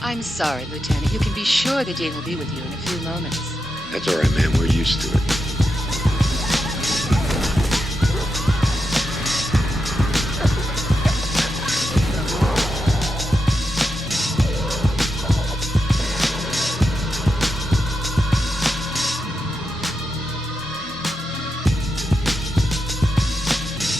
I'm sorry, Lieutenant. You can be sure the Dean will be with you in a few moments. That's all right, ma'am. We're used to it.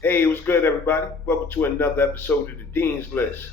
Hey, what's good, everybody? Welcome to another episode of the Dean's List.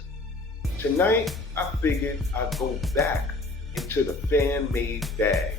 Tonight, I figured I'd go back into the fan-made bag.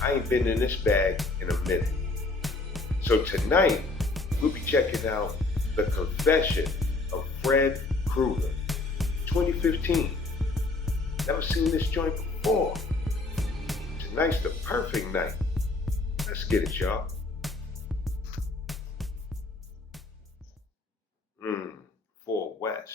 I ain't been in this bag in a minute. So tonight, we'll be checking out The Confession of Fred Krueger, 2015. Never seen this joint before. Tonight's the perfect night. Let's get it, y'all. Fort West.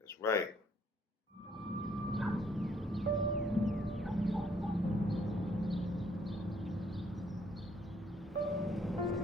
That's right.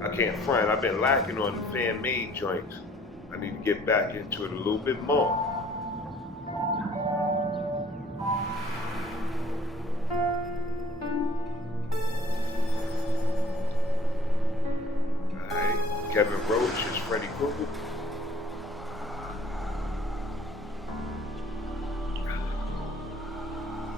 I can't front. I've been lacking on the fan-made joints. I need to get back into it a little bit more. Alright, Kevin Roach is Freddy Krueger.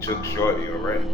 Took Shorty already.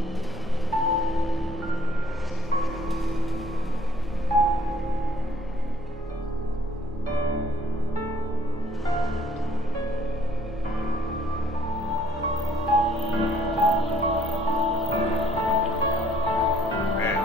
Man,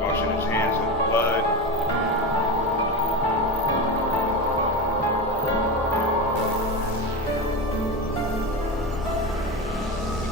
washing his hands in blood.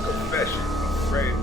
Confession of Fred.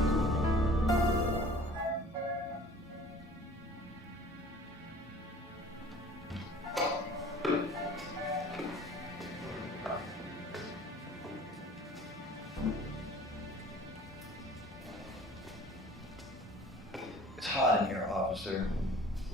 It's hot in here, officer.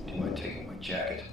Do you mind taking my jacket?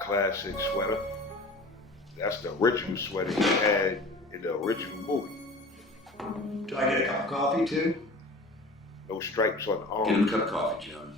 Classic sweater. That's the original sweater he had in the original movie. Do I get a cup of coffee, too? No stripes on the arm. Get him a cup of coffee, Jim.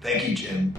Thank you, Jim.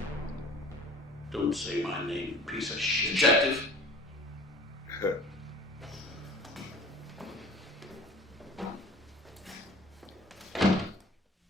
Don't say my name, you piece of shit. Detective?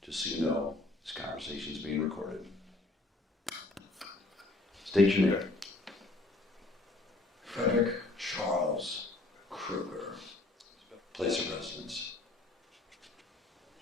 Just so you know, this conversation's being recorded. State your name. Frederick Charles Krueger. Place of residence.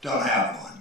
Don't have one.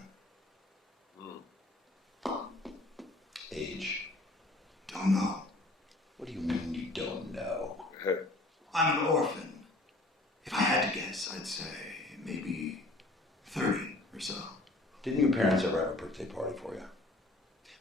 Age. Don't know. What do you mean you don't know? I'm an orphan. If I had to guess, I'd say maybe 30 or so. Didn't your parents ever have a birthday party for you?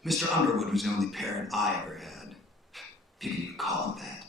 Mr. Underwood was the only parent I ever had. If you can even call him that.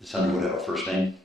Does Underwood have a first name?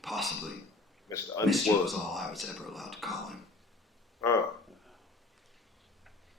Possibly. Mr. Underwood. Mr. was all I was ever allowed to call him.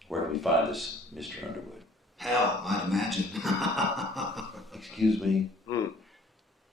Where do we find this Mr. Underwood? Hell, I'd imagine. Excuse me?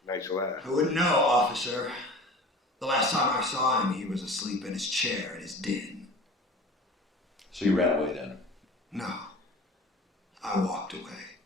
Nice laugh. I wouldn't know, officer. The last time I saw him, he was asleep in his chair at his den. So you ran away then? No. I walked away.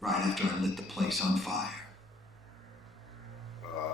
Right after I lit the place on fire.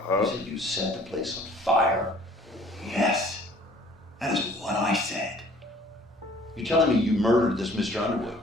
You said you set the place on fire? Yes. That is what I said. You're telling me you murdered this Mr. Underwood?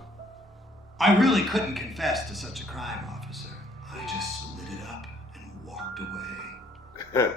I really couldn't confess to such a crime, officer. I just lit it up and walked away.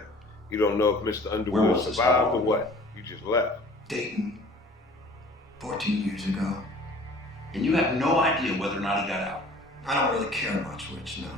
You don't know if Mr. Where Underwood was this survived all? or what? You just left. Dayton, 14 years ago. And you have no idea whether or not he got out. I don't really care much which, no.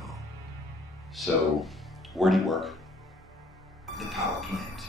So, where do you work? The power plant.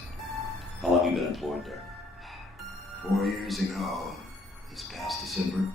How long have you been employed there? 4 years ago, this past December.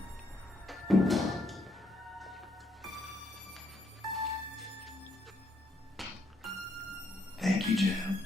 Thank you, Jim.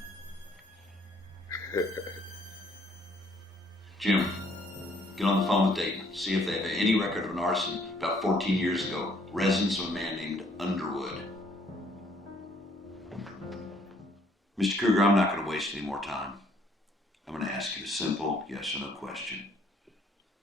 Jim, get on the phone with Dayton. See if they have any record of an arson about 14 years ago. Residence of a man named Underwood. Mr. Krueger, I'm not going to waste any more time. I'm going to ask you a simple yes or no question.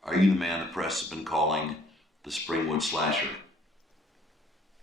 Are you the man the press has been calling the Springwood Slasher?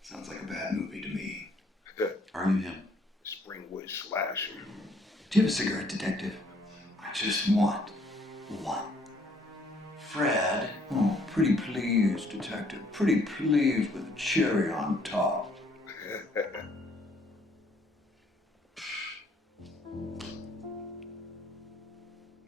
Sounds like a bad movie to me. Are you him? Springwood Slasher. Do you have a cigarette, detective? I just want one. Fred? Oh, pretty please, detective. Pretty please with a cherry on top.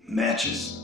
Matches?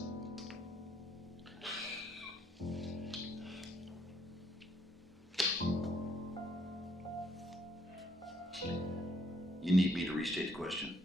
You need me to restate the question?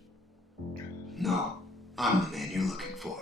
No, I'm the man you're looking for.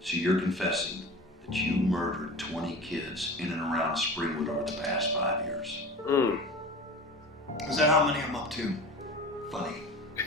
So you're confessing that you murdered 20 kids in and around Springwood over the past 5 years? Is that how many I'm up to? Funny.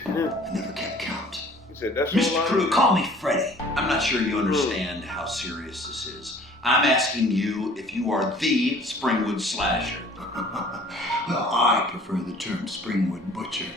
I never kept count. He said, that's Mr. all I Krueger, call me Freddy. I'm not sure you understand how serious this is. I'm asking you if you are the Springwood Slasher. Well, I prefer the term Springwood Butcher.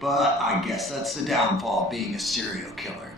But I guess that's the downfall of being a serial killer.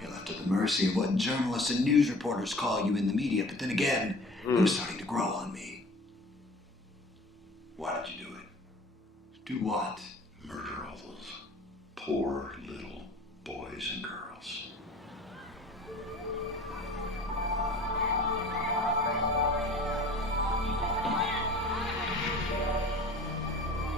You're left at the mercy of what journalists and news reporters call you in the media, but then again, it was starting to grow on me. Why did you do it? Do what? Murder all those poor little boys and girls.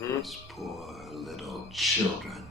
Those poor little children.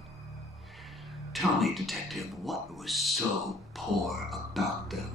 Tell me, detective, what was so poor about them?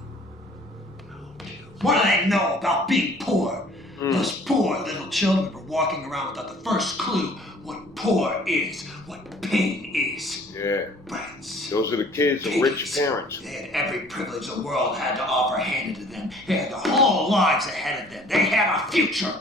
What do they know about being poor? Those poor little children were walking around without the first clue what poor is, what pain is. Yeah. Friends. Those are the kids of rich Piggies. parents. They had every privilege the world had to offer handed to them. They had their whole lives ahead of them. They had a future.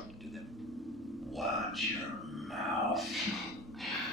Watch your mouth.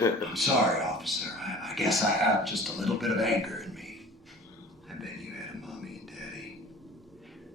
I'm sorry, officer. I guess I have just a little bit of anger in me. I bet you had a mommy and daddy.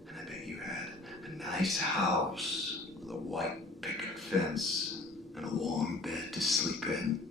And I bet you had a nice house with a white picket fence and a warm bed to sleep in.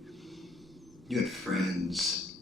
You had friends,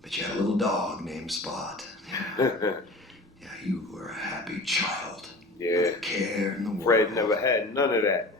but you had a little dog named Spot. Yeah, you were a happy child. Yeah. Not a care in the world. Fred never had none of that.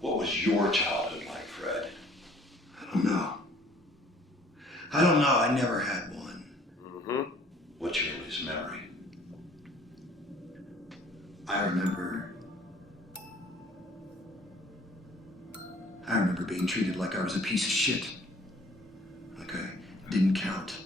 What was your childhood like, Fred? I don't know. I never had one. What's your earliest memory? I remember being treated like I was a piece of shit. Like I didn't count.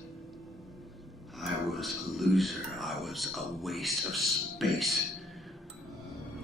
I was a loser. I was a waste of space.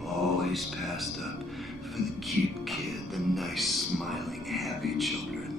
Always passed up for the cute kid, the nice, smiling, happy children.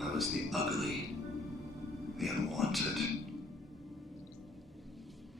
I was the ugly, the unwanted.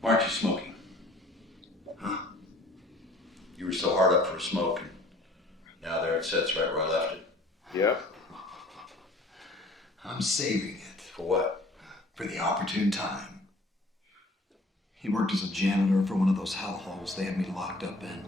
Why aren't you smoking? Huh? You were so hard up for a smoke, and now there it sits right where I left it. Yep. I'm saving it. For what? For the opportune time. He worked as a janitor for one of those hellholes they had me locked up in.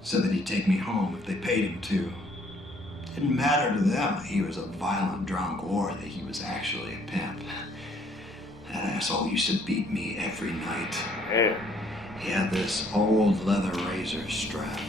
Said that he'd take me home if they paid him to. Didn't matter to them that he was a violent drunk or that he was actually a pimp. That asshole used to beat me every night. Damn. He had this old leather razor strap.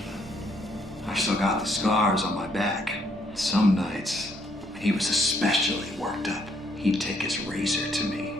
I still got the scars on my back. Some nights, when he was especially worked up, he'd take his razor to me.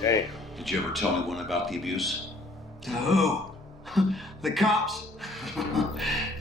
Damn. Did you ever tell anyone about the abuse? To who? The cops?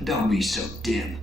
Don't be so dim.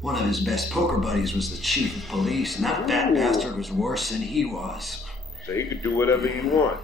One of his best poker buddies was the chief of police, and that fat bastard was worse than he was. So he could do whatever he want.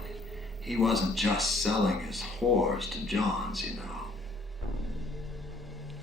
He wasn't just selling his whores to Johns, you know.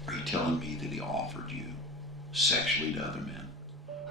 Are you telling me that he offered you sexually to other men?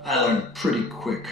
I learned pretty quick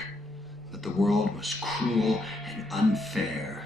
that the world was cruel and unfair,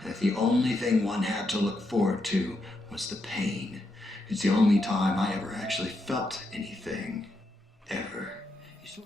and that the only thing one had to look forward to was the pain. It's the only time I ever actually felt anything. Ever.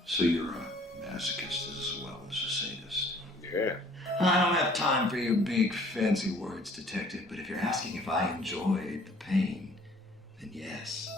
So you're a masochist as well as a sadist? Yeah. I don't have time for your big fancy words, detective, but if you're asking if I enjoyed the pain, then yes.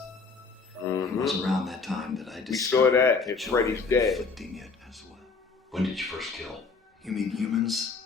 It was around that time that I discovered We saw that the in joy Freddy's of Dead. inflicting it as well. When did you first kill? You mean humans?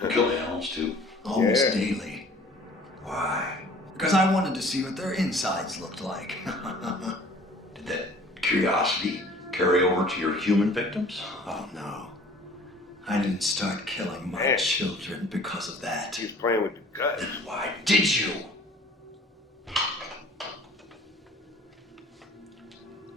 You killed animals too? Almost Yeah. daily. Why? Because I wanted to see what their insides looked like. Did that curiosity carry over to your human victims? Oh no. I didn't start killing my Man. children because of that. He was playing with the gut. Why did you?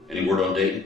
Any word on Dayton?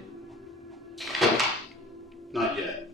Not yet.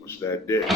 What's that dick?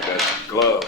That's his glove.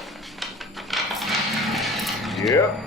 Yep.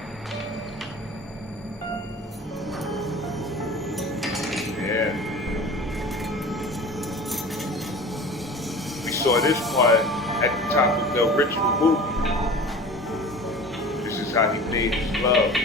Yeah. We saw this part at the top of the original movie. This is how he made his glove.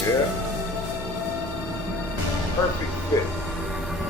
Yeah. Perfect fit.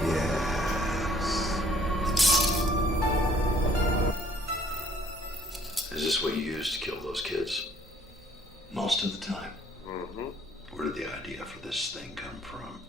Yes. Is this what you used to kill those kids? Most of the time. Mm-hmm. Where did the idea for this thing come from?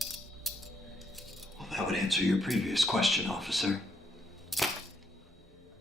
Well, that would answer your previous question, officer.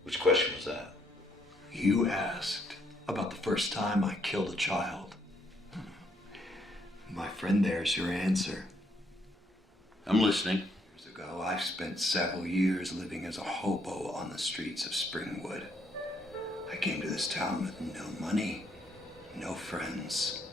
Which question was that? You asked about the first time I killed a child. My friend, there's your answer. I'm listening. Years ago, I spent several years living as a hobo on the streets of Springwood. I came to this town with no money, no friends,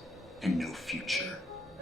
and no future.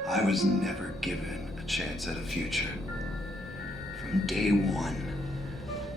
I was never given a chance at a future. From day one,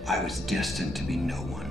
I was destined to be no one.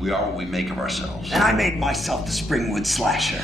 We are what we make of ourselves. And I made myself the Springwood Slasher.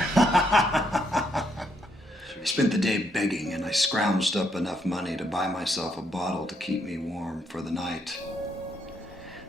I spent the day begging, and I scrounged up enough money to buy myself a bottle to keep me warm for the night.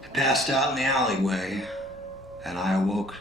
I passed out in the alleyway, and I awoke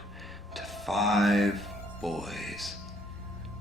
to 5 boys.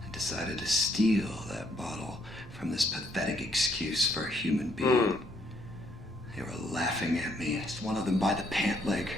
I decided to steal that bottle from this pathetic excuse for a human being. They were laughing at me. I seized one of them by the pant leg.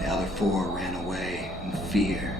The other 4 ran away in fear.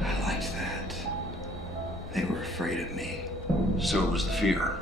I liked that. They were afraid of me. So it was the fear.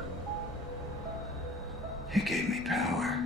It gave me power.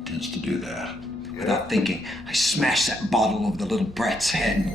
It tends to do that. Without thinking, I smashed that bottle over the little brat's head.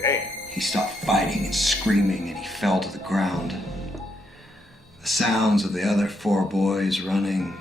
Damn. He stopped fighting and screaming, and he fell to the ground. The sounds of the other 4 boys running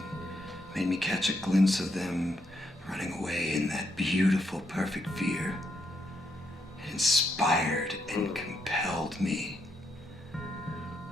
made me catch a glimpse of them running away in that beautiful, perfect fear. It inspired and compelled me.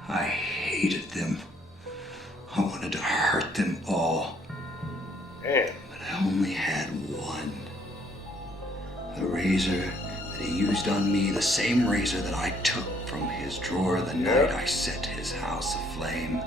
I hated them. I wanted to hurt them all. Damn. But I only had one. The razor that he used on me, the same razor that I took from his drawer the night I set his house aflame.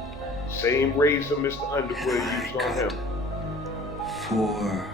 Same razor Mr. Underwood And used I on him. cut 4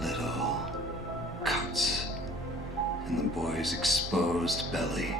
little cuts in the boy's exposed belly.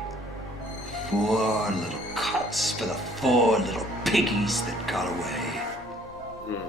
4 little cuts for the 4 little piggies that got away.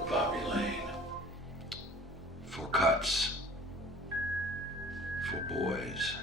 Bobby Lane. For cuts. For boys.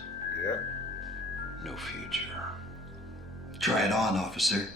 Yeah. No future. Try it on, officer.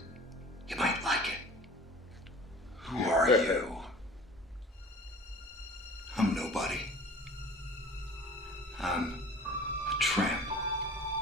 You might like it. Who are you? I'm nobody. I'm a tramp,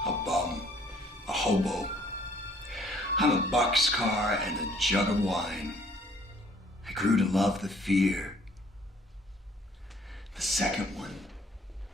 a bum, a hobo. I'm a boxcar and a jug of wine. I grew to love the fear. The second one,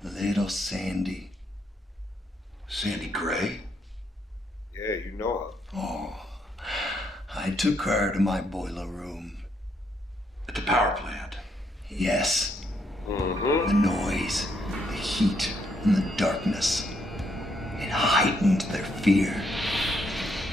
little Sandy. Sandy Gray? Yeah, you know her. Oh, I took her to my boiler room. At the power plant. Yes, Mm-hmm. the noise, the heat, and the darkness. It heightened their fear.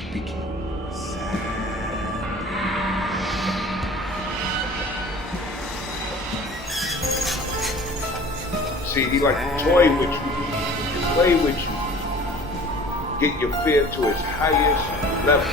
It became sad. See, he like to toy with you, play with you, get your fear to its highest level.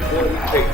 Before you take it.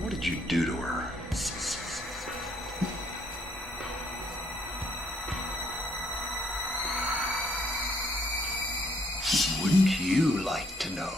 What did you do to her? Wouldn't you like to know?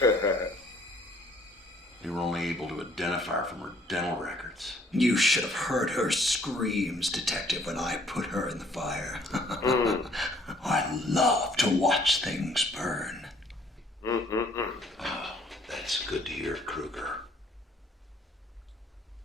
They were only able to identify her from her dental records. You should have heard her screams, Detective, when I put her in the fire. I love to watch things burn. Oh, that's good to hear, Krueger.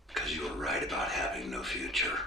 Because you were right about having no future.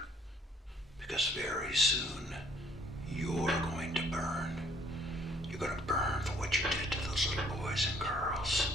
Because very soon, you're going to burn. You're going to burn for what you did to those little boys and girls.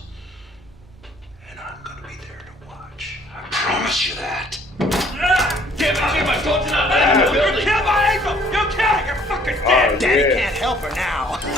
And I'm going to be there to watch. I promise you that. Damn it, Jim, I told you not to let him in the building. You killed my angel! You killed her! You're fucking dead! Oh, Daddy yeah. can't help her now. You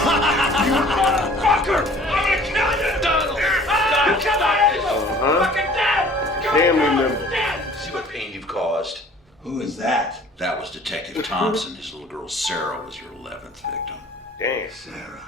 motherfucker! I'm gonna kill you! Donald! You killed my angel! Uh-huh. Fucking dead! Family member. Dead! See what pain you've caused? Who is that? That was Detective Thompson. His little girl Sarah was your 11th victim. Damn. Sarah.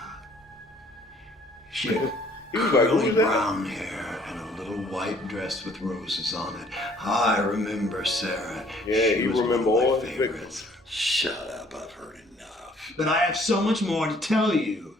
She had He was like, curly who's that? brown hair and a little white dress with roses on it. I remember Sarah. Yeah, She you was one remember of my all the favorites. victims. Shut up, I've heard enough. But I have so much more to tell you.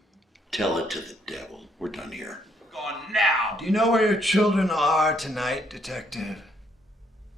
Tell it to the devil. We're done here. Gone now! Do you know where your children are tonight, Detective?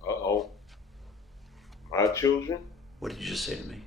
Uh-oh. My children? What did you just say to me?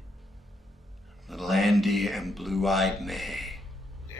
Little Andy and Blue-Eyed May.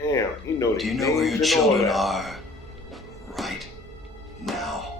Damn, he know the Do you know where your names and all children that. are right now?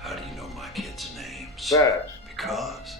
How do you know my kids' names? Fast. Because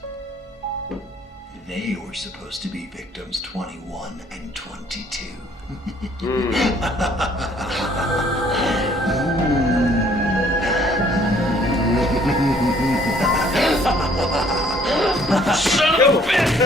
they were supposed to be victims 21 and 22. Son of a bitch!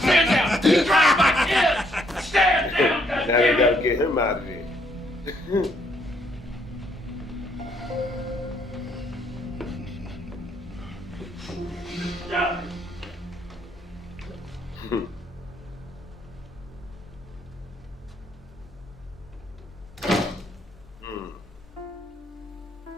Stand down! You tried my kids! Stand down, Now they goddammit! gotta get him out of there.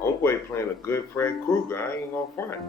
Homeboy playing a good Fred Krueger. I ain't gonna front.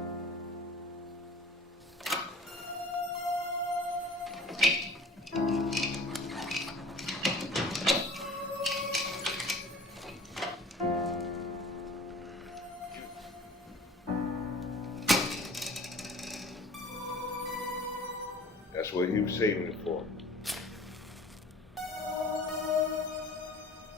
That's what he was saving it for.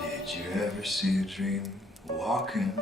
Did you ever see a dream walking?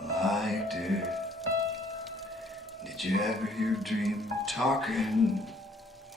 Well, I did. Did you ever hear a dream talking?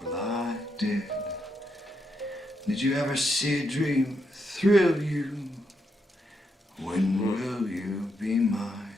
Well, I did. Did you ever see a dream thrill you? When will you be mine?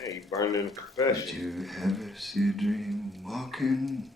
Hey, he burned in the Did confession. you ever see a dream walking?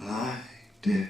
Well, I did.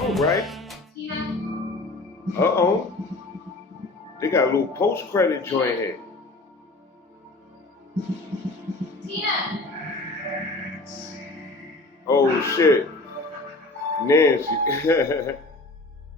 All right. Uh-oh. They got a little post-credit joint here. Tina! Oh shit. Nancy.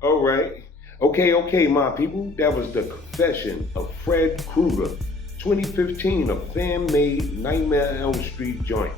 All right. Okay, my people. That was the confession of Fred Krueger, 2015, a fan-made Nightmare on Elm Street joint.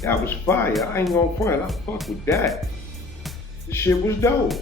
That was fire. I ain't gonna front. I fuck with that. This shit was dope.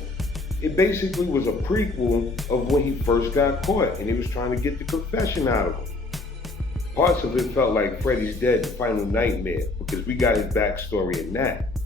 It basically was a prequel of when he first got caught and he was trying to get the confession out of him. Parts of it felt like Freddy's Dead, the Final Nightmare, because we got his backstory in that.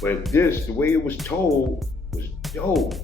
But this, the way it was told, was dope.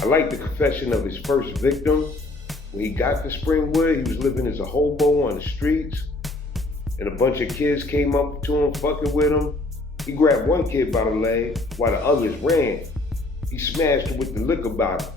I like the confession of his first victim. When he got to Springwood, he was living as a hobo on the streets, and a bunch of kids came up to him, fucking with him. He grabbed one kid by the leg while the others ran. He smashed him with the liquor bottle.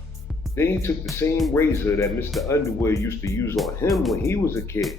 Then he took the same razor that Mr. Underwood used to use on him when he was a kid.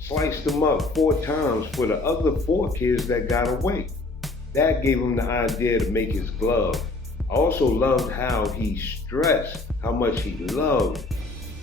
Sliced him up 4 times for the other 4 kids that got away. That gave him the idea to make his glove. I also loved how he stressed how much he loved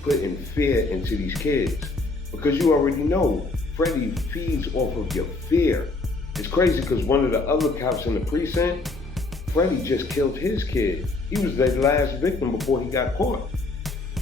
putting fear into these kids. Because you already know, Freddy feeds off of your fear. It's crazy because one of the other cops in the precinct, Freddy just killed his kid. He was the last victim before he got caught.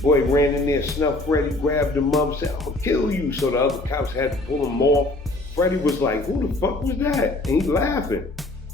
Boy ran in there, snuffed Freddy, grabbed him up, said, "I'm gonna kill you." So the other cops had to pull him off. Freddy was like, "Who the fuck was that?" And he laughing.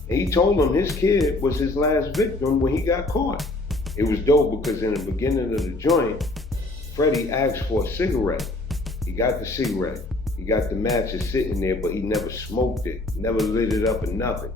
And he told him his kid was his last victim when he got caught. It was dope because in the beginning of the joint, Freddy asked for a cigarette. He got the cigarette. He got the matches sitting there, but he never smoked it, never lit it up or nothing.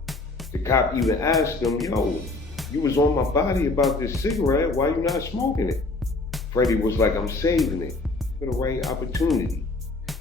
The cop even asked him, "Yo, you was on my body about this cigarette, why you not smoking it?" Freddy was like, "I'm saving it for the right opportunity."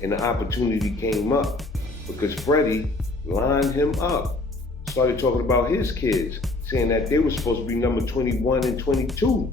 And the opportunity came up because Freddy lined him up, started talking about his kids, saying that they were supposed to be number 21 and 22.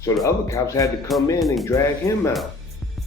So the other cops had to come in and drag him out.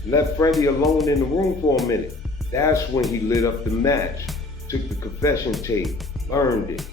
Left Freddy alone in the room for a minute. That's when he lit up the match, took the confession tape, burned it.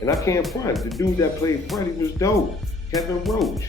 And I can't front, the dude that played Freddy was dope, Kevin Roach.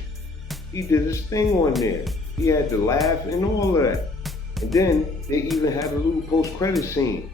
He did his thing on there. He had to laugh and all of that. And then they even had a little post-credit scene.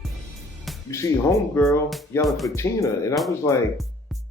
You see Homegirl yelling for Tina, and I was like,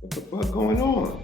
what the fuck going on?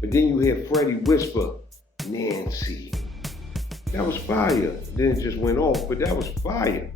But then you hear Freddy whisper, "Nancy." That was fire. Then it just went off, but that was fire.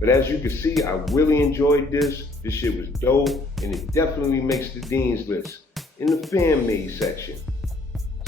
But as you can see, I really enjoyed this. This shit was dope, and it definitely makes the Dean's List in the fan made section.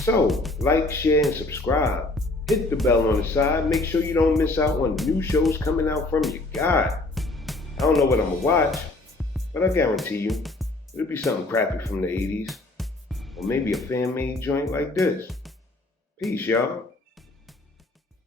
So, like, share, and subscribe. Hit the bell on the side. Make sure you don't miss out on new shows coming out from your guy. I don't know what I'm gonna watch, but I guarantee you, it'll be something crappy from the 80s. Or maybe a fan made joint like this. Peace, y'all.